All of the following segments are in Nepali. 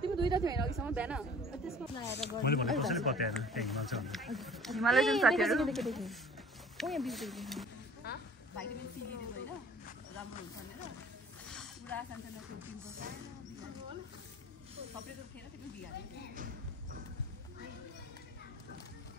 तिमी दुईटा थियो हैन अघिसम्म बिहान मैले भनेको कसैले पत्याएन त्यही हिमाल छ हिमालय जुन साथीहरु ओ यहाँ बिस देख्दै ह भाइटामिन सी लिनु हैन राम्रो हुन्छ भनेर पुरा सानसानो प्रोटिनको सबैको थिएन त्यो दिहाले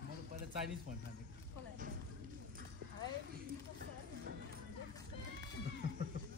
मैले पहिला चाइनिज भन्न थालेँ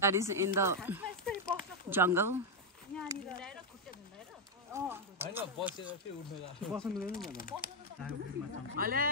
That is in the jungle. अले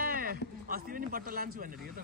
अस्ति पनि बट्टा लान्छु भनेर के त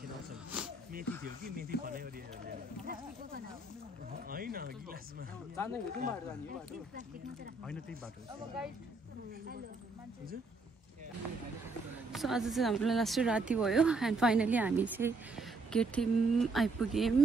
खेलाउँछ मेथी थियो कि मेथी फले गरी हैन गिलासमा जान्दै कुन बाटो जाने यो बाटो हैन त्यही बाटो सो आज चाहिँ हाम्रो लास्ट राति भयो एन्ड फाइनली हामी चाहिँ गेटिम आइपुग्यौँ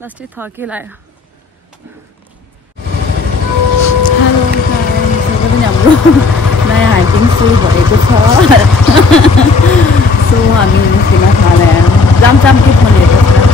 लास्टै थके लाग्यो हेलो गाइस आज पनि हाम्रो नयाँ हाइकिङ सुरु भएको छ सो हामी निस्किन थाल्यौँ जामजाम के फोन हेरेको छ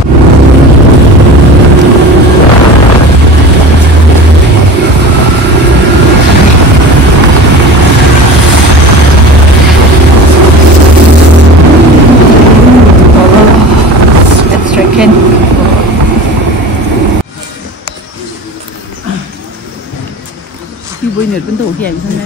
बहिनीहरू पनि त हो कि हामीसँग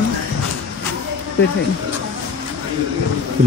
त्यो छैन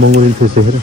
मङ्गोलियन फेस हेर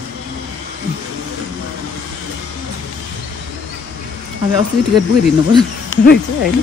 हामी अस्ति टिकट बुकेर हिँड्नु पर्छ रहेछ होइन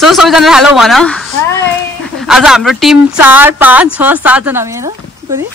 सो सबैजना हेलो भन आज हाम्रो टिम 4 5 6 7 जना हामी होइन कति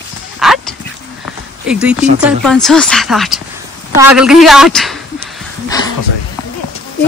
8 1 2 3 4 5 6 7 8 पागल गई 8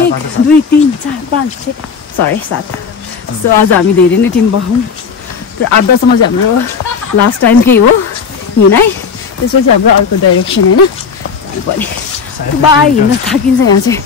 1 2 3 4 5 6 सरी 7 सो आज हामी धेरै नै टिम भयौँ तर 8-10सम्म चाहिँ हाम्रो लास्ट टाइम केही हो हिँडाइ त्यसपछि हाम्रो अर्को डाइरेक्सन होइन जानु पर्ने बाई हिँड्न थाकिन्छ यहाँ चाहिँ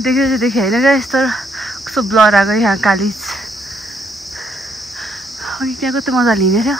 देखेर चाहिँ देखेँ होइन क्या यस्तो कस्तो ब्लर आएको यहाँ कालिज अघि त्यहाँ कति मजाले हिँडेर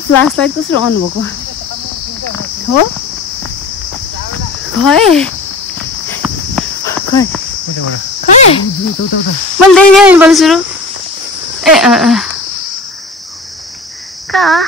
फ्ल्यास लाइट कसरी अन भएको हो खै खै खै मैले देखेँ बोले सुरु ए कहाँ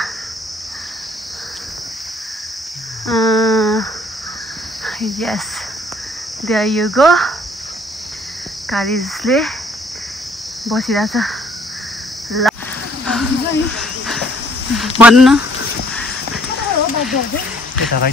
यस there you go कालिजले बसिरहेछ भन्नु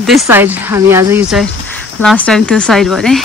दिस साइड हामी आज यो चाहिँ लास्ट टाइम त्यो साइड भने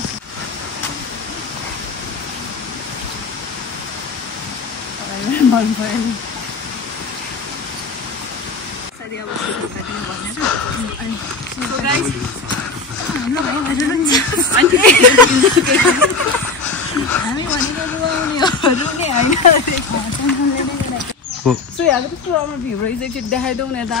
So यहाँ कस्तो राम्रो भ्यू रहेछ एकचोटि देखाइदेऊ न यता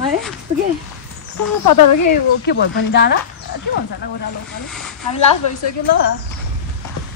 है के पता र के भयो भने डाँडा के भन्छ होला ओह्रालो उकालो हामी लास्ट भइसक्यो ल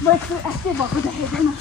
बस्छु यस्तै भएको देखाइदेऊ न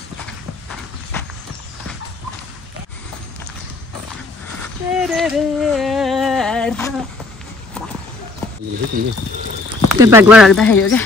त्यो ब्यागमा राख्दाखेरि हो क्या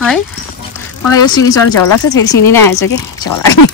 है मलाई यो सिनी चढ्नु झ्याउ लाग्छ फेरि सिनी नै आएछ कि झ्याउ लाग्ने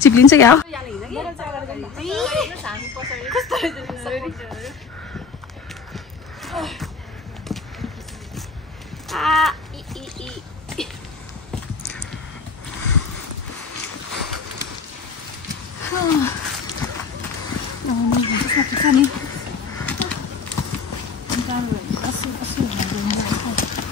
चिप्लिन्छ क्या हो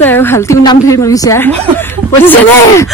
So, तिम्रो नाम फेरि मलाई बिर्सिएर What is your name?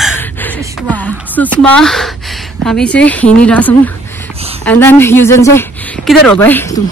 Sushma हामी चाहिँ हिँडिरहेछौँ and then युजन चाहिँ किधर हो भाइ तुम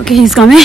okay he's coming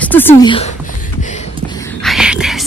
यस्तो सिमी I hate this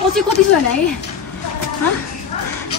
ओ चाहिँ कति छ भने है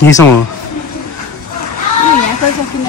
यहीसँग हो यहाँ कहिले सकिन्न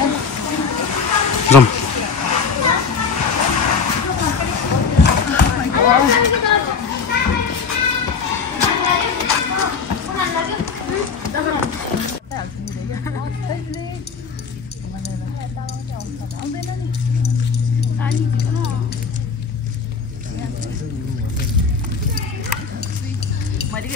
जाउँ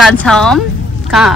जान्छौँ कहाँ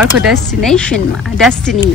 अर्को डेस्टिनेसनमा डेस्टिनी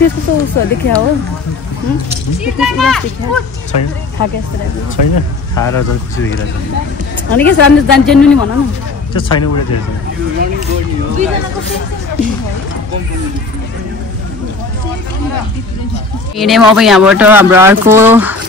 कस्तो उसो देखिया हो छैन खाएर खुसी देखिरहेछ अनि के राम्रो जान्नु नि भन न त्यो छैन उडेछ हिँडेम अब यहाँबाट हाम्रो अर्को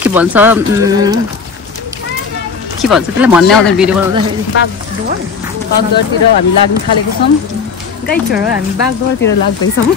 के भन्छ त्यसलाई भन्ने आउँदैन भिडियो बनाउँदाखेरि बागडोरतिर हामी लाग्न थालेको छौँ गाइडहरू हामी बागडोरतिर लाग्दैछौँ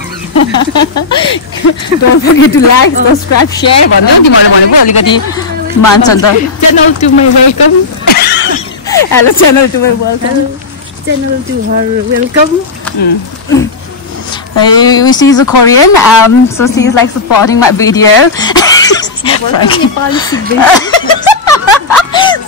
Don't forget to like, subscribe, share भन्दै तिमीहरूले भनेको अलिकति मान्छ नि त channel to my welcome hello channel to my welcome channel to her welcome she is a Korean so she is like supporting my video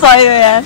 sorry यार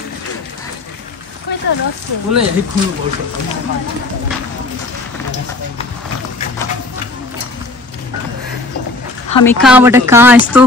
हामी कहाँबाट कहाँ यस्तो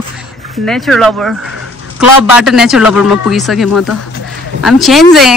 नेचर लभर क्लबबाट नेचर लभरमा पुगिसकेँ म त आइम चेन्जिङ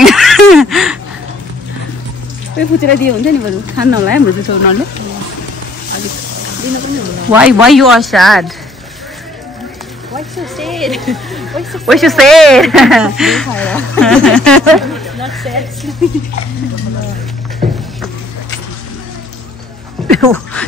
कोही फुचेर दियो हुन्छ नि बरु खानु होला है हाम्रो त्यो उनीहरूले Why you are sad? why so sad Why you sad? not sad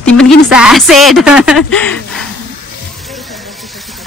तिमी पनि किन sad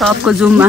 टपको जुममा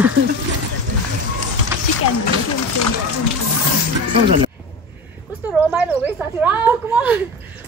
कस्तो रमाइलो हो है साथीहरु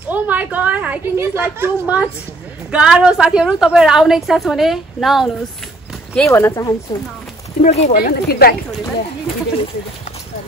Oh my god, hiking is like too much. गाह्रो साथीहरु तपाईहरु आउने इच्छा छ भने नआउनुस् केही भन्न चाहन्छु तिम्रो के भन्न न फिडब्याक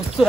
कस्तो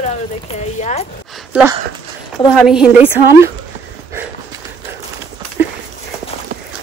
राम्रो देखिया यार ल अब हामी हिँड्दै छौं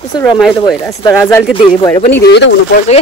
कस्तो रमाइलो भइरहेछ तर आज अलिकति धेरै भएर पनि धेरै त हुनु पर्छ के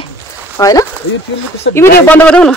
हैन यो भिडियो बन्द गरौ न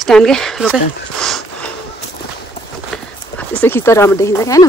स्ट्यान्ड के रोके त्यसो खिच्दा राम्रो देखिन्छ के हैन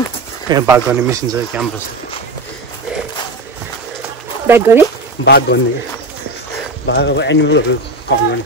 यहाँ बाग गर्ने मेसिन छ क्यामेरा छ ब्याक गर्ने बाग गर्ने बाग अब एनिमलहरु कम गर्ने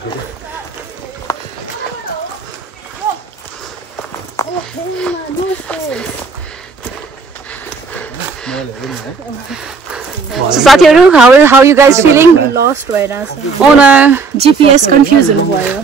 So साथीहरु how you guys feeling? We lost right now. Oh no, GPS confusion भयो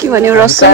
के भन्यो रस्सा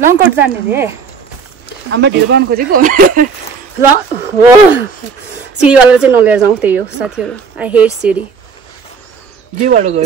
लङकट जाने रे हाम्रो ढिलो बनाउन खोजेको ल हो सिडीवाला चाहिँ नलिएर जाउँ त्यही हो साथीहरु आई हेट सिडी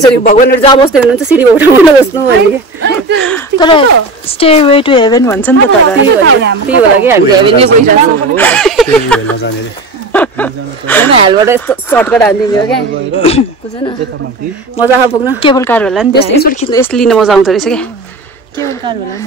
सरी भगवानहरु जहाँ बस्दै हुनुहुन्छ सिडी उठाउन बस्नु भने तर स्टेवे टु हेभन भन्छ नि त तर त्यही होला कि हामी हेभेनमै गइरहेछौँ हालबाट यस्तो सर्टकट हानिदिने हो क्या बुझेन मजा आएको पुग्न केबल कार होला नि यसबाट खिच्नु यसले लिन मजा आउँदो रहेछ क्या केबल कार होला नि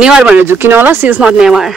नेवार भनेर झुक्किनु होला सी इज नट नेवार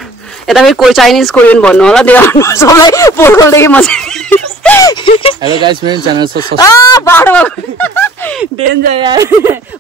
यता फेरि कोही चाइनिज कोरियन भन्नु होला त्यो सबलाई पोर्टलदेखि मजा हेलो गाइस मेरो च्यानल डेन्जर यार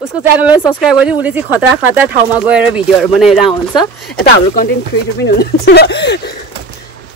उसको च्यानललाई सब्सक्राइब गर्दै उसले चाहिँ खतरा खतरा ठाउँमा गएर भिडियोहरू बनाएर आउँछ यता हाम्रो कन्टेन्ट क्रिएटर पनि हुनुहुन्छ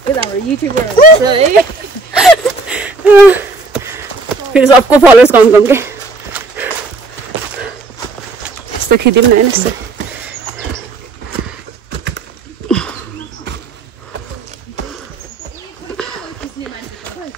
यता हाम्रो युट्युबर हुनुहुन्छ है फेरि सबको फलोवर्स कम कम के यस्तो खिच्यौँ न होइन यस्तो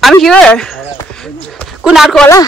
I'm here. कुन आर्को होला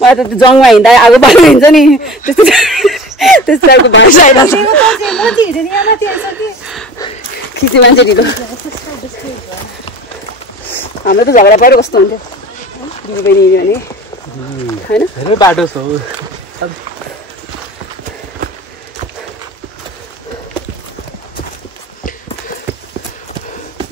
मलाई त त्यो जङमा हिँड्दा आगो बाटो हिँड्छ नि त्यस्तो टाइपको भाइस आइरहेको छ खिच्ने मान्छे ढिलो हाम्रो त झगडा पऱ्यो कस्तो हुन्थ्यो दिदी बहिनी भने होइन धेरै बाटो छ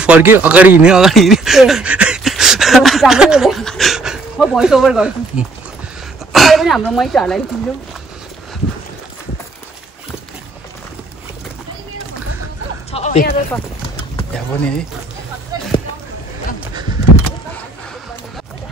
फर्के अगाडि हिँड्ने म भोइस ओभर गर्छु पनि हाम्रो मैचाहरूलाई नि चिन्छौँ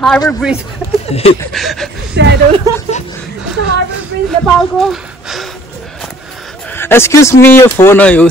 हार्बर ब्रिज हार्बर ब्रिज नेपालको एक्सक्युज मी यो फोन हो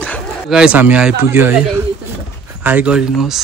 गाइस हामी आइपुग्यो है हाई गरिदिनुहोस्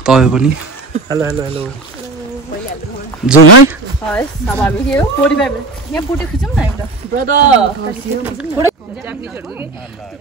तपाईँ पनि हेलो हेलो हेलो जाउँ है अब हामी के हो 45 यहाँ फोटो खिचौँ न एउटा ब्रदर जापानिजहरुको के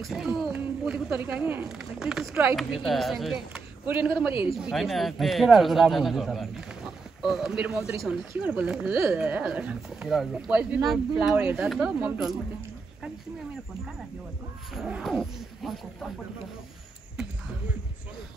यस्तो बोलेको तरिका के this is try to be innocent के कोरियनको त मैले हेरेछु केराहरुको राम्रो हुन्छ मेरो मम त रिसाउनु के गरेर बोल्दै भोइस बिफोर फ्लावर हेर्दा त मम डल पर्थ्यो मेरो फोन कहाँ राख्यो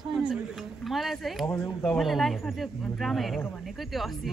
मलाई चाहिँ मैले लाइफमा त्यो ड्रामा हेरेको भनेको त्यो अस्ति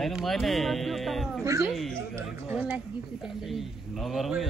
हैन मैले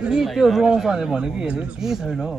नि त्यो रोस भनेको हेरे के छैन हो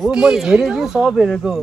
ओ मैले हेरे कि सब हेरेको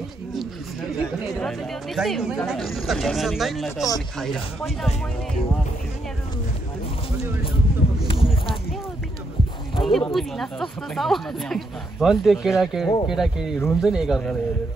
झन् त्यो केटाकेटी रुन्छ नि एकअर्काले हेरेर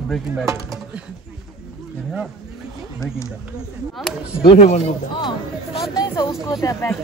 ब्रेकिङ ब्याड ब्रेकिङ ब्याड डोरेमोनको उसको त्यहाँ ब्याग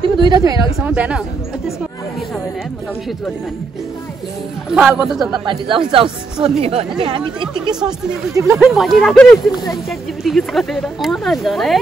तिमी दुईटा थियो होइन अघिसम्म बिहान त्यसमा छ भने म तपाईँ सुट गरिदिनु नि बाल मात्र जता पानी जाओस् सोध्ने हो अनि हामी त यतिकै सस्तिने डेभलपमेन्ट भनिरहेको रहेछौँ च्याट जिपिटी युज गरेर त झन् है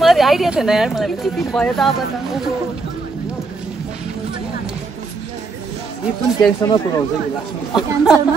मलाई आइडिया थिएन यार मलाई फिट भयो त अब यो पनि क्यान्सरमा पुऱ्याउँछ कि क्यान्सरमा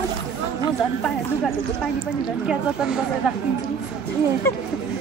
म झन् लुगाहरूको पानी पनि झन् क्या जतन गरेर राखिदिन्छु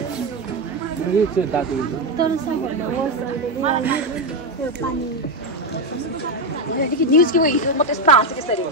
न्युज के म त्यस्तो हाँसेँ त्यसरी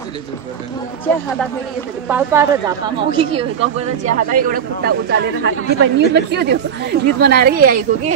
चिया खाँदाखेरि यसरी पाल्पा र झापामा हो कि के हो गफ गरेर चिया खाँदा एउटा खुट्टा उचालेर खाएको के पनि न्युजमा के हो त्यो न्युज बनाएर कि आएको कि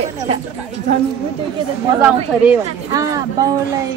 मजा आउँछ अरे बाउलाई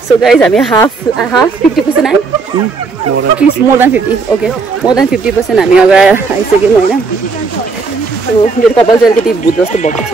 So guys, हामी half 50% आयो more than 50 okay more than 50% हामी अब आइसक्यौँ होइन सो मेरो कपाल चाहिँ अलिकति भुत जस्तो भएको छ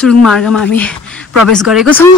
सुरुङ मार्गमा हामी प्रवेश गरेको छौँ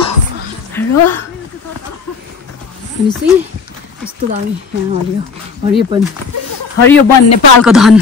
र यस्तो दामी यहाँ हरियो वन नेपालको धन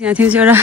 यहाँ थियो एउटा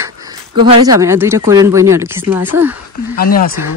गोफाले चाहिँ हामीलाई दुईटा कोरियन बहिनीहरू खिच्नु भएको छ अनि हाँसेको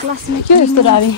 क्लासमा के यस्तो हामी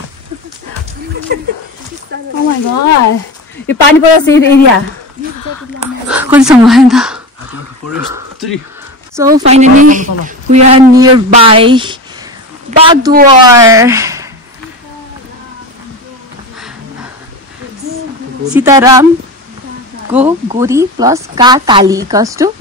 Oh my god. यो पानी पर्छ सेफ एरिया कतिसम्म भयो नि त So finally we are nearby Bagdwar. Sitaram go Gori plus Ka Kali equals to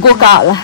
Goka होला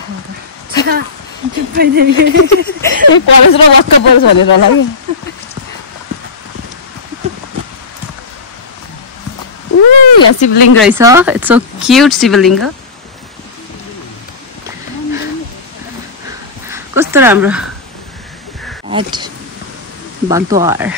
ए परस र वक्का परस भनेर होला के यहाँ शिवलिङ्ग रहेछ इट्स सो क्युट शिवलिङ्ग कस्तो राम्रो at Bagdwar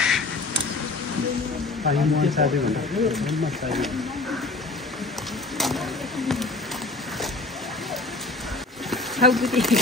How good is it?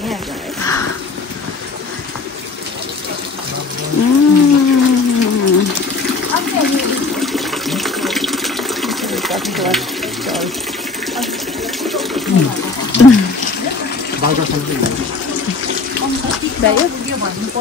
Yeah, guys.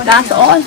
That's all.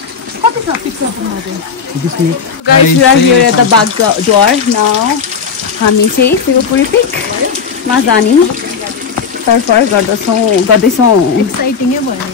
Guys, we are here at the Bagdwar now. हामी चाहिँ शिवपुरी पिकमा जाने तर्फर गर्दैछौँ एक्साइटिङै भयो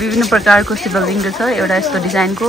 विभिन्न प्रकारको शिवलिङ्ग छ एउटा यस्तो डिजाइनको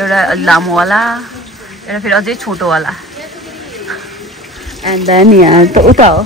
एउटा लामोवाला एउटा फेरि अझै छोटोवाला एन्ड देन यहाँ त उता हो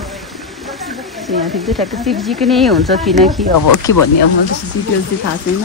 यहाँ ठिकै ठ्याक्क शिवजीको नै हुन्छ किनकि अब के भन्ने अब मलाई त्यस्तो डिटेल्स चाहिँ थाहा छैन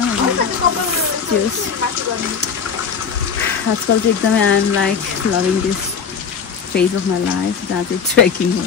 आजकल चाहिँ एकदमै I'm like loving this phase of my life जहाँ चाहिँ ट्रेकिङ हो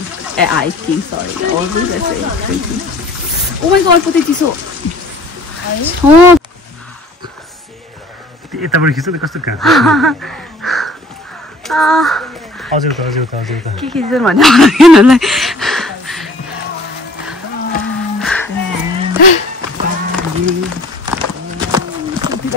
hiking sorry always I say trekking oh my god कति चिसो यताबाट खिच्छ नि कस्तो कहाँ हजुर त के खिच्छ भने यिनीहरूलाई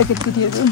केटीहरू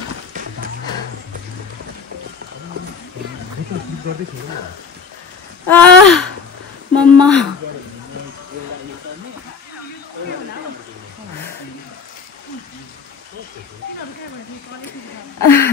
मम्मा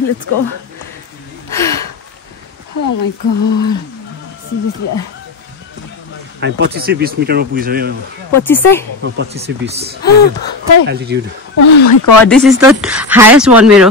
let's go. Oh my god. Seriously. हामी 2520 मिटरमा पुगिसक्यो 2520 altitude. Oh my god, this is the highest one mero.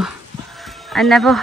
I never.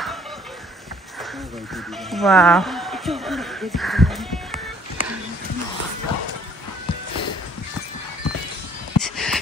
Wow.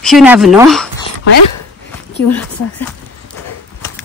You never know. Right?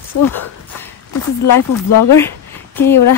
So, this is the life of vlogger. के एउटा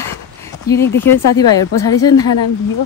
युनिक देखेर साथीभाइहरू पछाडि चाहिँ नाम दियो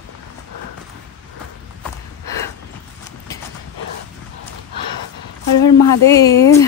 हर हर महादेव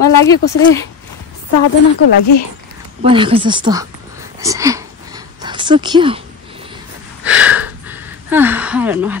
मलाई लाग्यो कसैले साधनाको लागि बनाएको जस्तो so cute I don't know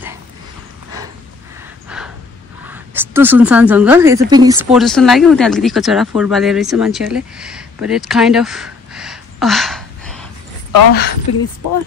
यस्तो सुनसान जङ्गल यो चाहिँ पिकनिक स्पोट जस्तो लाग्यो त्यहाँ अलिकति कचरा फोहोर बालेर रहेछ मान्छेहरूले but it kind of picnic spot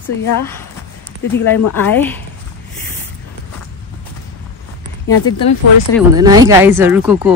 so yeah त्यतिको लागि म आएँ यहाँ चाहिँ एकदमै फोरेस्टरी हुँदैन है गाइजहरूको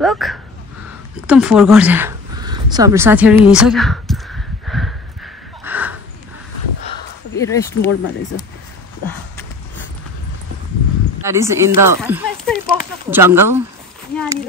लुक एकदम फोहोर गर्दैन सो हाम्रो साथीहरू हिँडिसक्यो रेस्ट मोडमा रहेछ that is in the jungle हैन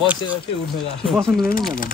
बसेर के उठ्नु बस्नु मिल्दैन नि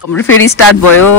हाम्रो फेरि स्टार्ट भयो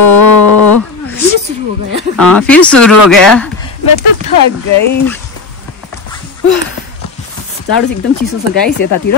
फिर सुरु हो गया मैं तो थक गई जाडो चाहिँ एकदम चिसो छ गाइस यतातिर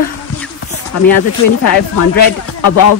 हामी आज 2500 above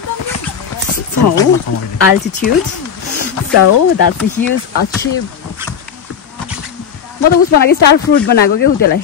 altitude. So that's a huge achievement. म त उस बनाएको स्टार फ्रुट बनाएको के उतेलाई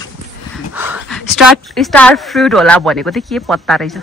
स्टार फ्रुट होला भनेको त के पत्ता रहेछ.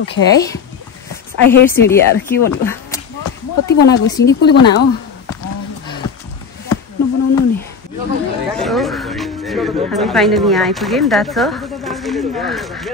ओके आई हेट सिडी यार के भन्नु कति बनाएको सिडी कसले बनायो नबनाउनु नि. हामी फाइनली यहाँ आइपुग्यौँ. That's a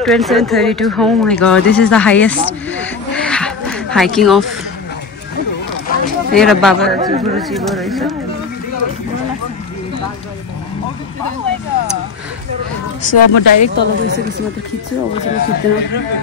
2732. Oh my god, this is the highest hiking of मेरो बाबा गुरुजीको रहेछ. सो अब म डाइरेक्ट तल गइसकेपछि मात्र खिच्छु. अब चाहिँ खिच्दैन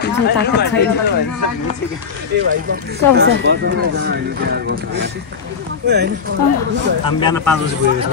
त्यसमा ताकत छैन. बिहान 5 बजे गएको छ.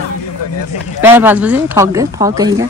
बिहान 5 बजे ठग कहीँ क्या.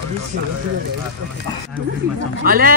अहिले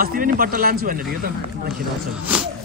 अस्ति पनि बट्टा लान्छु भनेर के त खेलाउँछ.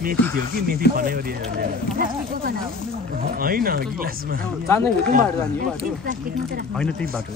मेथी थियो कि मेथी फनै गरी होइन गिलासमा होइन त्यही बाटो.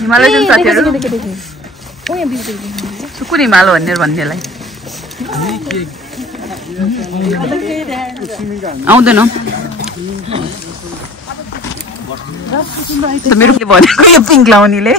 हिमालय जुन साथीहरू सुकुन हिमाल भन्नेलाई आउँदैन मेरो भनेको यो पिङ्क लाउनेले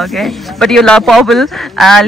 ओके बट यो पर्पल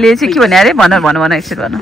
ले चाहिँ के भने अरे भन एकछिन भन.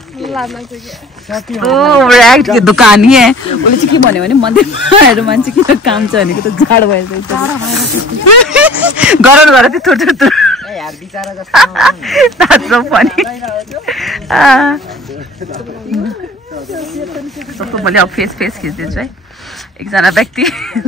एक्ट के दुकान है उसले चाहिँ के भन्यो भने मन्दिरमा आएर मान्छे किन काम छ भनेको त जाड भइसक्यो. गराउनु गरेर त्यो थोर मैले अब फेस खिचिदिन्छु है. एकजना व्यक्ति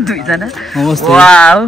दुईजना. वाउ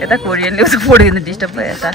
यता कोरियनले उसको फोटो खिच्नु डिस्टर्ब भयो यता.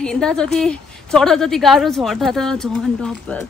हिँड्दा जति चढ्दा जति गाह्रो झर्दा त झन् डबल.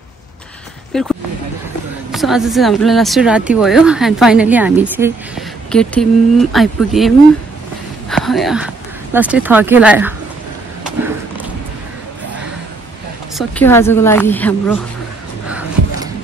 सो आज चाहिँ हाम्रो लास्ट राति भयो एन्ड फाइनली हामी चाहिँ गेटिम आइपुग्यौँ. लास्टै थके लाग्यो. सक्यो आजको लागि हाम्रो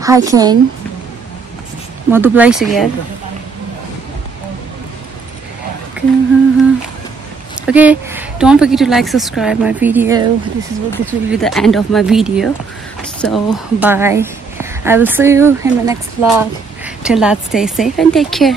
हाइकिङ. म दुब्लाइसकेँ. Okay, don't forget to like, subscribe my video. This will be the end of my video. So bye. I will see you in my next vlog. Till that, stay safe and take care.